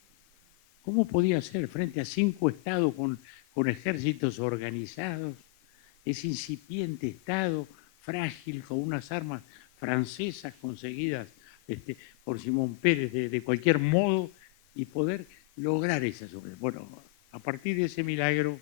¿Cómo podía ser frente a 5 estados con ejércitos organizados, ese incipiente estado frágil con unas armas francesas conseguidas por Simón Pérez de cualquier modo y poder lograr esa soberanía? Bueno, a partir de ese milagro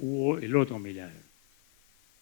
hubo el otro milagro,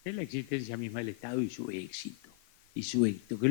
es la existencia misma del Estado y su éxito, que es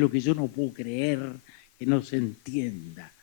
lo que yo no puedo creer que no se entienda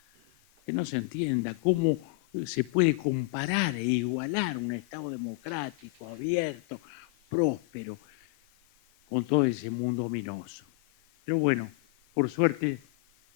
cómo se puede comparar e igualar un Estado democrático, abierto, próspero, con todo ese mundo ominoso. Pero bueno, por suerte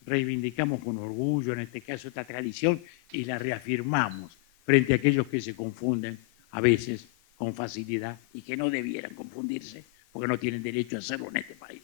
reivindicamos con orgullo, en este caso, esta tradición y la reafirmamos frente a aquellos que se confunden a veces con facilidad y que no debieran confundirse porque no tienen derecho a hacerlo en este país.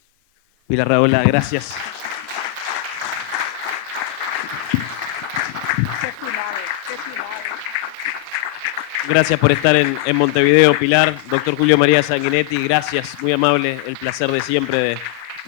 Pilar Rahola, gracias. Qué final. Gracias por estar en Montevideo, Pilar. Doctor Julio María Sanguinetti, gracias, muy amable, el placer de siempre de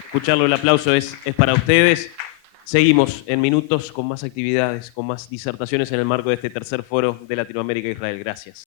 escucharlo. El aplauso es para ustedes. Seguimos en minutos con más actividades, con más disertaciones en el marco de este tercer foro de Latinoamérica e Israel. Gracias.